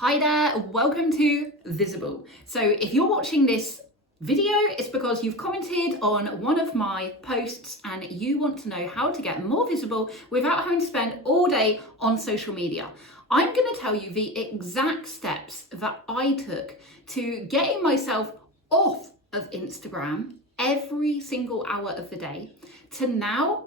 Hi there, welcome to Visible. So if you're watching this video, it's because you've commented on one of my posts and you want to know how to get more visible without having to spend all day on social media. I'm going to tell you the exact steps that I took to getting myself off of Instagram every single hour of the day to now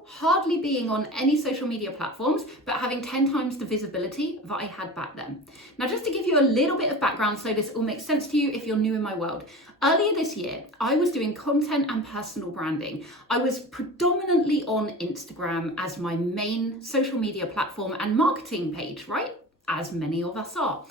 hardly being on any social media platforms, but having 10 times the visibility that I had back then. Now, just to give you a little bit of background so this all makes sense to you if you're new in my world. Earlier this year, I was doing content and personal branding. I was predominantly on Instagram as my main social media platform and marketing page, right? As many of us are.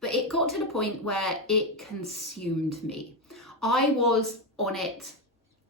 But it got to the point where it consumed me. I was on it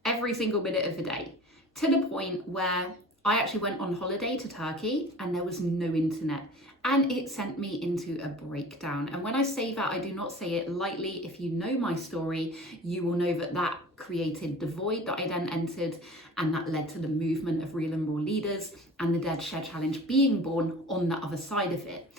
every single minute of the day, to the point where I actually went on holiday to Turkey and there was no internet, and it sent me into a breakdown. And when I say that, I do not say it lightly. If you know my story, you will know that that created the void that I then entered, and that led to the movement of Real and Raw Leaders and the Dead Share Challenge being born on the other side of it.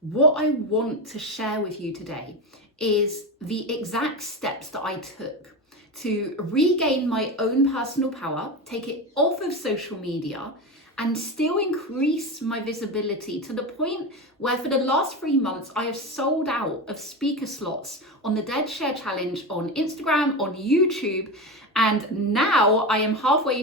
What I want to share with you today is the exact steps that I took to regain my own personal power, take it off of social media, and still increase my visibility to the point where for the last 3 months, I have sold out of speaker slots on the Dead Share Challenge on Instagram, on YouTube, and now I am halfway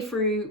through,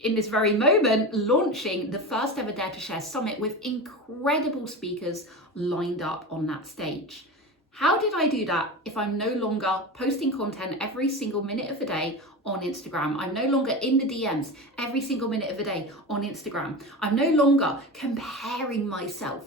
in this very moment, launching the first ever Dare to Share Summit with incredible speakers lined up on that stage. How did I do that if I'm no longer posting content every single minute of the day on Instagram? I'm no longer in the DMs every single minute of the day on Instagram. I'm no longer comparing myself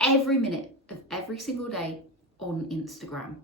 every minute of every single day on Instagram.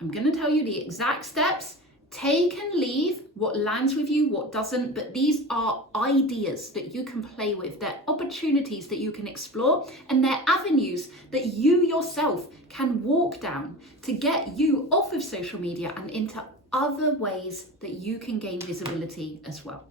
I'm going to tell you the exact steps. Take and leave what lands with you, what doesn't, but these are ideas that you can play with. They're opportunities that you can explore, and they're avenues that you yourself can walk down to get you off of social media and into other ways that you can gain visibility as well.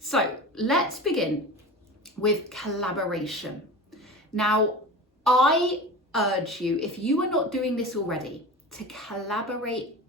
So let's begin with collaboration. Now, I urge you, if you are not doing this already, to collaborate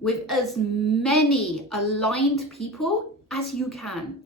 with as many aligned people as you can.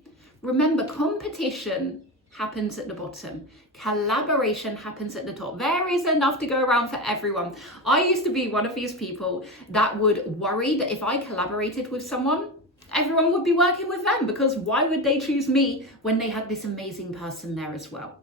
Remember, competition happens at the bottom. Collaboration happens at the top. There is enough to go around for everyone. I used to be one of these people that would worry that if I collaborated with someone, everyone would be working with them, because why would they choose me when they had this amazing person there as well?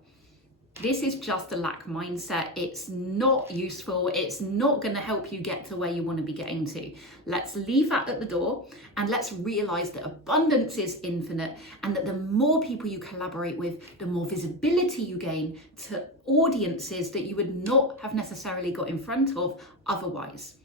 This is just a lack mindset. It's not useful. It's not going to help you get to where you want to be getting to. Let's leave that at the door, and let's realize that abundance is infinite, and that the more people you collaborate with, the more visibility you gain to audiences that you would not have necessarily got in front of otherwise.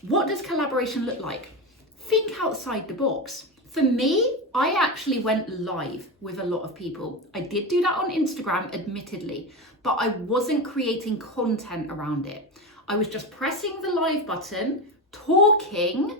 What does collaboration look like? Think outside the box. For me, I actually went live with a lot of people. I did do that on Instagram, admittedly, but I wasn't creating content around it. I was just pressing the live button, talking,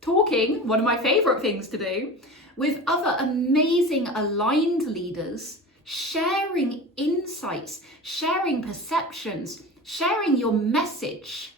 one of my favorite things to do, with other amazing aligned leaders, sharing insights, sharing perceptions, sharing your message,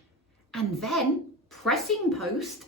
and then pressing post,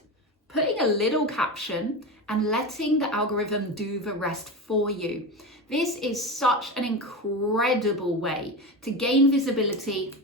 putting a little caption, and letting the algorithm do the rest for you. This is such an incredible way to gain visibility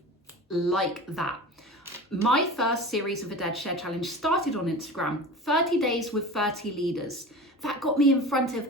like that. My first series of the Dead Share Challenge started on Instagram, 30 days with 30 leaders. That got me in front of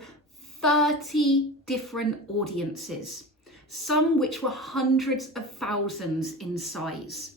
30 different audiences, some which were hundreds of thousands in size.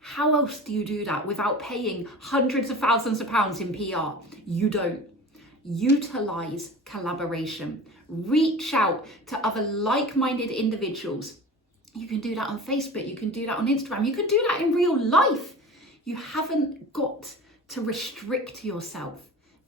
How else do you do that without paying hundreds of thousands of pounds in PR? You don't. Utilize collaboration. Reach out to other like-minded individuals. You can do that on Facebook. You can do that on Instagram. You can do that in real life. You haven't got to restrict yourself.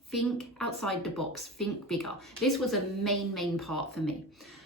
Think outside the box. Think bigger. This was a main part for me.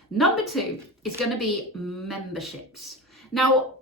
Number 2 is going to be memberships. Now,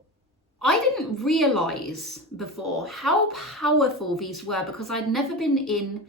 I didn't realize before how powerful these were, because I'd never been in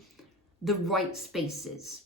the right spaces.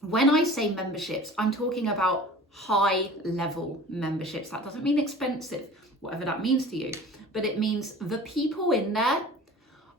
When I say memberships, I'm talking about high level memberships. That doesn't mean expensive, whatever that means to you, but it means the people in there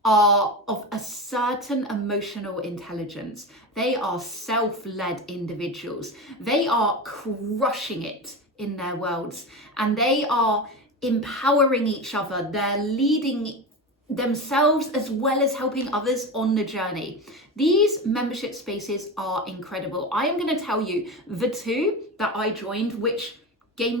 are of a certain emotional intelligence. They are self-led individuals. They are crushing it in their worlds, and they are empowering each other. They're leading themselves as well as helping others on the journey. These membership spaces are incredible. I am going to tell you the two that I joined, which game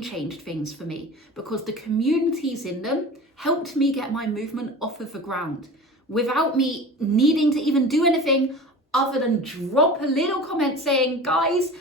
changed things for me, because the communities in them helped me get my movement off of the ground without me needing to even do anything other than drop a little comment saying, guys,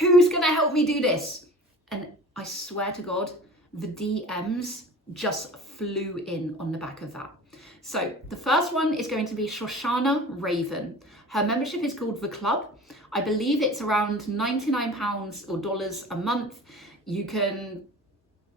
who's going to help me do this? And I swear to God, the DMs just flew in on the back of that. So the first one is going to be Shoshana Raven. Her membership is called The Club. I believe it's around £99 or dollars a month. You can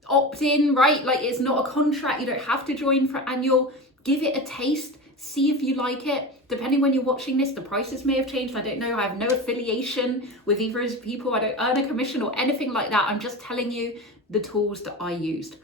opt in, right? Like, it's not a contract. You don't have to join for annual. Give it a taste. See if you like it. Depending when you're watching this, the prices may have changed. I don't know. I have no affiliation with either of those people. I don't earn a commission or anything like that. I'm just telling you the tools that I used.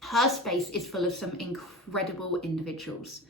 Her space is full of some incredible individuals.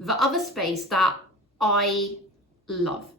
The other space that I love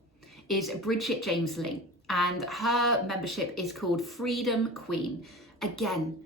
is Bridget Jamesley, and her membership is called Freedom Queen. Again,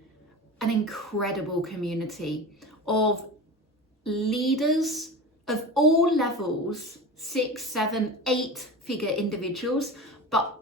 an incredible community of leaders of all levels, 6, 7, 8-figure individuals, but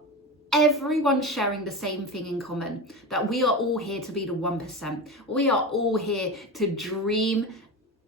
everyone sharing the same thing in common, that we are all here to be the 1%. We are all here to dream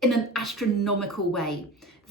in an astronomical way.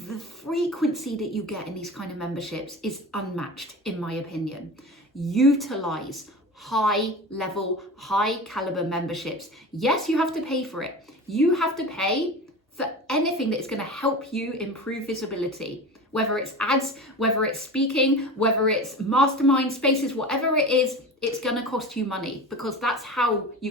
The frequency that you get in these kind of memberships is unmatched, in my opinion. Utilize high level, high caliber memberships. Yes, you have to pay for it. You have to pay for anything that is going to help you improve visibility. Whether it's ads, whether it's speaking, whether it's mastermind spaces, whatever it is, it's going to cost you money, because that's how you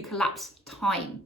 collapse time.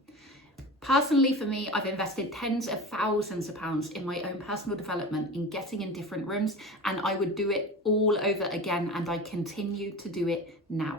Personally, for me, I've invested tens of thousands of pounds in my own personal development, in getting in different rooms, and I would do it all over again, and I continue to do it now.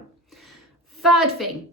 Third thing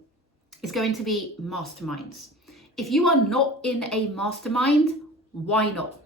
is going to be masterminds. If you are not in a mastermind, why not?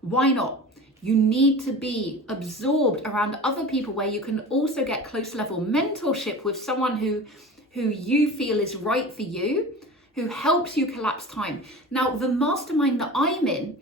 Why not? You need to be absorbed around other people where you can also get close level mentorship with someone who you feel is right for you, who helps you collapse time. Now, the mastermind that I'm in,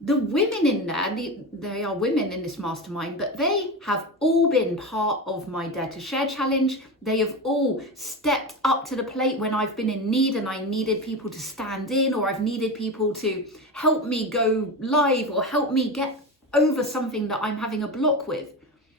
the women in there, they are women in this mastermind, but they have all been part of my Dare to Share challenge. They have all stepped up to the plate when I've been in need and I needed people to stand in, or I've needed people to help me go live or help me get over something that I'm having a block with.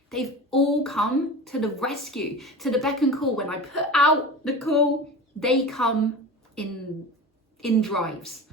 They've all come to the rescue, to the beck and call. When I put out the call, they come in drives.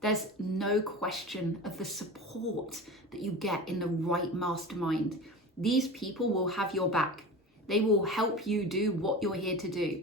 There's no question of the support that you get in the right mastermind. These people will have your back. They will help you do what you're here to do.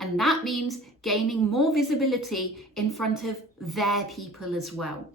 And that means gaining more visibility in front of their people as well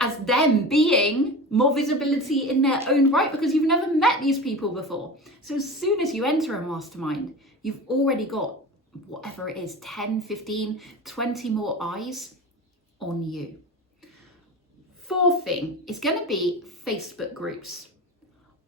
as them being more visibility in their own right, because you've never met these people before. So as soon as you enter a mastermind, you've already got whatever it is, 10, 15, 20 more eyes on you. Fourth thing is going to be Facebook groups.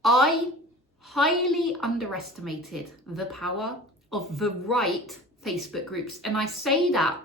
I highly underestimated the power of the right Facebook groups. And I say that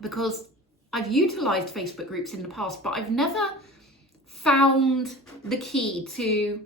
because I've utilized Facebook groups in the past, but I've never found the key to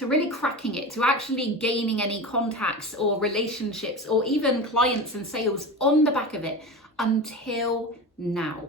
really cracking it, to actually gaining any contacts or relationships or even clients and sales on the back of it until now.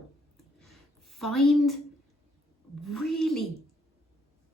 Find really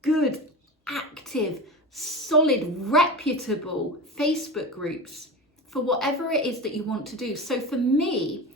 good, active, solid, reputable Facebook groups for whatever it is that you want to do. So for me,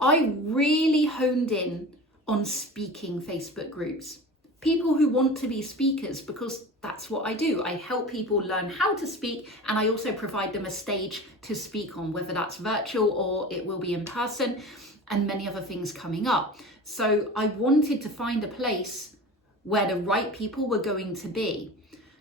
I really honed in on speaking Facebook groups. People who want to be speakers, because that's what I do. I help people learn how to speak, and I also provide them a stage to speak on, whether that's virtual or it will be in person, and many other things coming up. So I wanted to find a place where the right people were going to be.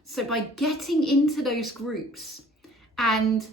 So by getting into those groups And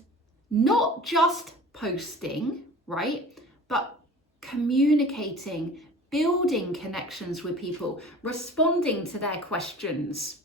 not just posting, right? But communicating, building connections with people, responding to their questions,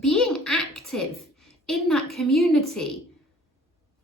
being active in that community.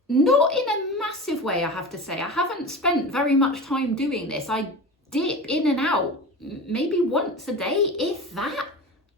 Not in a massive way, I have to say. I haven't spent very much time doing this. I dip in and out, maybe once a day, if that,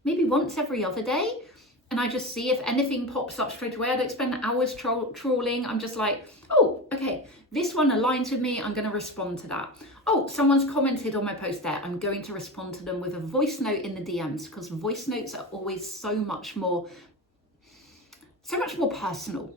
maybe once every other day. And I just see if anything pops up straight away. I don't spend hours trawling. I'm just like, oh, okay, this one aligns with me. I'm going to respond to that. Oh, someone's commented on my post there. I'm going to respond to them with a voice note in the DMs, because voice notes are always so much more personal.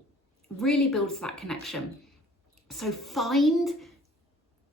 Really builds that connection. So find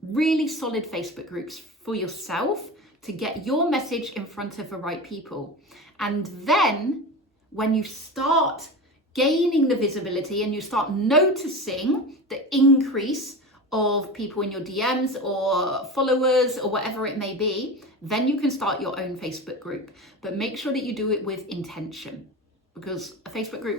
really solid Facebook groups for yourself to get your message in front of the right people. And then when you start gaining the visibility and you start noticing the increase of people in your DMs or followers or whatever it may be, then you can start your own Facebook group. But make sure that you do it with intention, because a Facebook group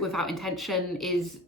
without intention is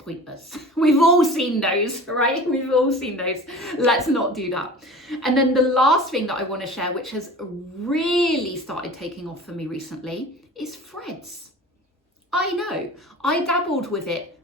pointless. We've all seen those, right? We've all seen those. Let's not do that. And then the last thing that I want to share, which has really started taking off for me recently, is Threads. I know, I dabbled with it,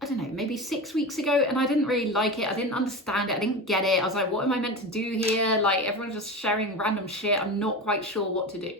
I don't know, maybe 6 weeks ago, and I didn't really like it. I didn't understand it. I didn't get it. I was like, what am I meant to do here? Like, everyone's just sharing random shit. I'm not quite sure what to do.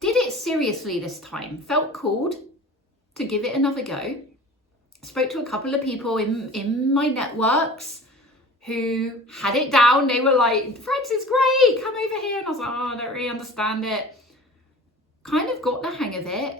Did it seriously this time. Felt called to give it another go. Spoke to a couple of people in my networks who had it down. They were like, Threads is great, come over here. And I was like, oh, I don't really understand it. Kind of got the hang of it.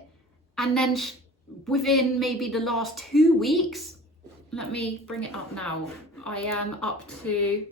And then within maybe the last 2 weeks, let me bring it up now. I am up to,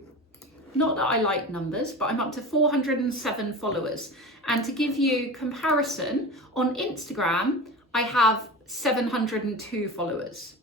not that I like numbers, but I'm up to 407 followers. And to give you comparison, on Instagram, I have 702 followers.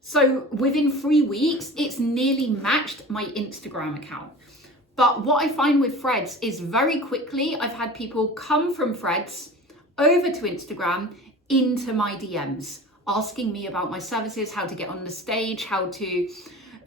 So within 3 weeks, it's nearly matched my Instagram account. But what I find with Threads is very quickly, I've had people come from Threads over to Instagram into my DMs, asking me about my services, how to get on the stage, how to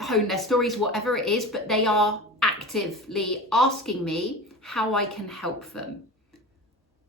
hone their stories, whatever it is, but they are actively asking me how I can help them.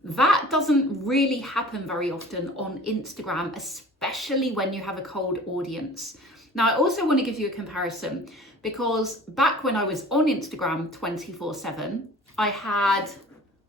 That doesn't really happen very often on Instagram, especially when you have a cold audience. Now, I also want to give you a comparison, because back when I was on Instagram 24/7, I had,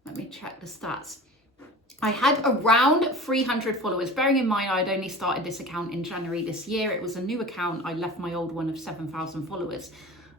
let me check the stats. I had around 300 followers. Bearing in mind, I'd only started this account in January this year. It was a new account. I left my old one of 7,000 followers.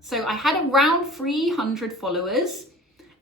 So I had around 300 followers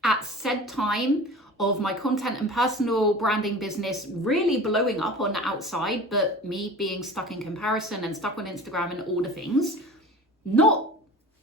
at said time of my content and personal branding business really blowing up on the outside, but me being stuck in comparison and stuck on Instagram and all the things. Not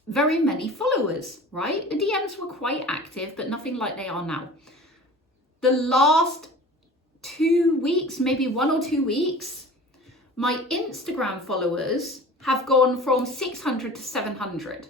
very many followers, right? The DMs were quite active, but nothing like they are now. The last 2 weeks, maybe 1 or 2 weeks, my Instagram followers have gone from 600 to 700.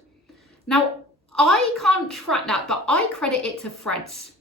Now, I can't track that, but I credit it to Threads,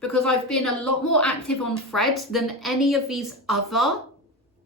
because I've been a lot more active on Threads than any of these other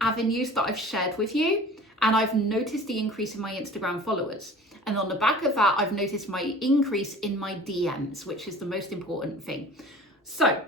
avenues that I've shared with you. And I've noticed the increase in my Instagram followers. And on the back of that, I've noticed my increase in my DMs, which is the most important thing. So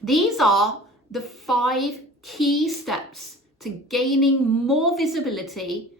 these are the 5 key steps to gaining more visibility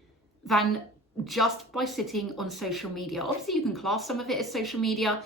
than just by sitting on social media. Obviously, you can class some of it as social media,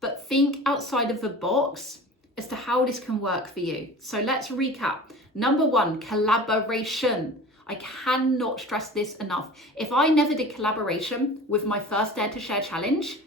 but think outside of the box as to how this can work for you. So let's recap. Number 1, collaboration. I cannot stress this enough. If I never did collaboration with my first Dare to Share challenge,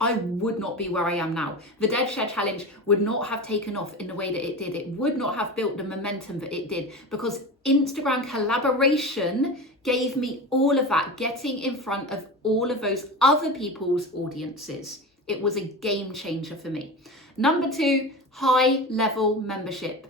I would not be where I am now. The Dare to Share challenge would not have taken off in the way that it did. It would not have built the momentum that it did, because Instagram collaboration gave me all of that, getting in front of all of those other people's audiences. It was a game changer for me. Number 2, high level membership.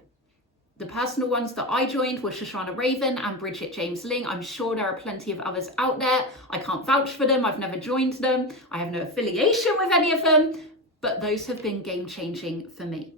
The personal ones that I joined were Shoshana Raven and Bridget James Ling. I'm sure there are plenty of others out there. I can't vouch for them. I've never joined them. I have no affiliation with any of them, but those have been game changing for me.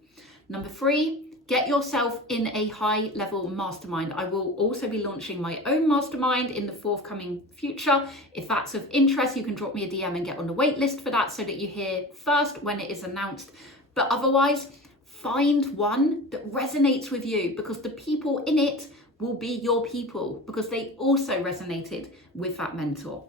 Number 3, get yourself in a high level mastermind. I will also be launching my own mastermind in the forthcoming future. If that's of interest, you can drop me a DM and get on the wait list for that so that you hear first when it is announced. But otherwise, find one that resonates with you, because the people in it will be your people because they also resonated with that mentor.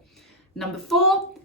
Number 4,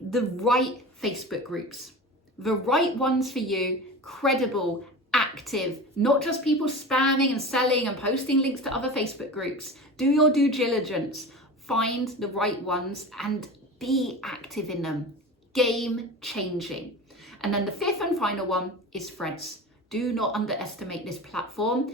the right Facebook groups. The right ones for you, credible, active, not just people spamming and selling and posting links to other Facebook groups. Do your due diligence. Find the right ones and be active in them. Game changing. And then the 5th and final one is Threads. Do not underestimate this platform.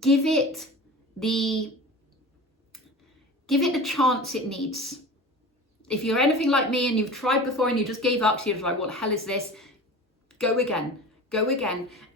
Give it the chance it needs. If you're anything like me and you've tried before and you just gave up, so you're like, what the hell is this? Go again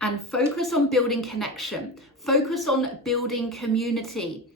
and focus on building connection. Focus on building community.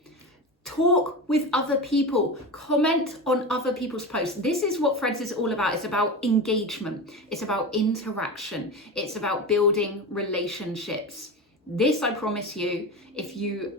Talk with other people, comment on other people's posts. This is what Threads is all about. It's about engagement. It's about interaction. It's about building relationships. This, I promise you, if you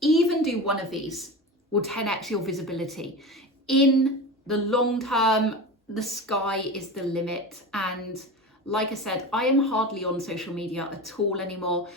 even do one of these, will 10x your visibility. In the long term, the sky is the limit. And like I said, I am hardly on social media at all anymore.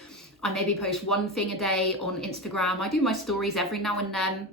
I maybe post one thing a day on Instagram. I do my stories every now and then.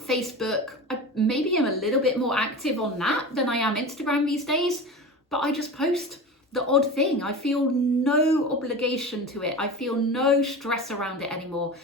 Facebook, I maybe am a little bit more active on that than I am Instagram these days, but I just post the odd thing. I feel no obligation to it. I feel no stress around it anymore.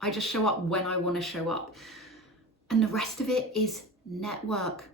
I just show up when I want to show up. And the rest of it is network.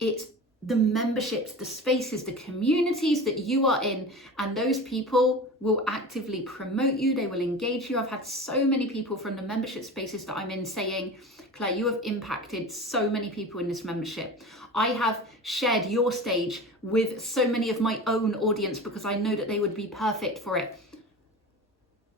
It's the memberships, the spaces, the communities that you are in, and those people will actively promote you. They will engage you. I've had so many people from the membership spaces that I'm in saying, Claire, you have impacted so many people in this membership. I have shared your stage with so many of my own audience because I know that they would be perfect for it.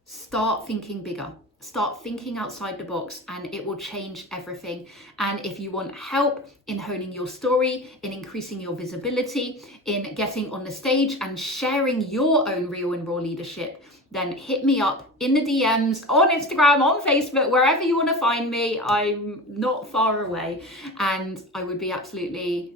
Start thinking bigger. Start thinking outside the box, and it will change everything. And if you want help in honing your story, in increasing your visibility, in getting on the stage and sharing your own real and raw leadership, then hit me up in the DMs on Instagram, on Facebook, wherever you want to find me. I'm not far away, and I would be absolutely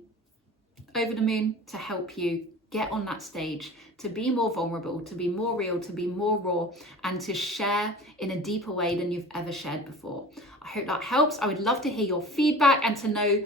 over the moon to help you get on that stage, to be more vulnerable, to be more real, to be more raw, and to share in a deeper way than you've ever shared before. I hope that helps. I would love to hear your feedback and to know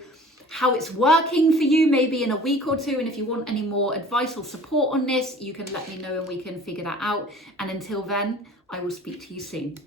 how it's working for you, maybe in a week or two. And if you want any more advice or support on this, you can let me know and we can figure that out. And until then, I will speak to you soon.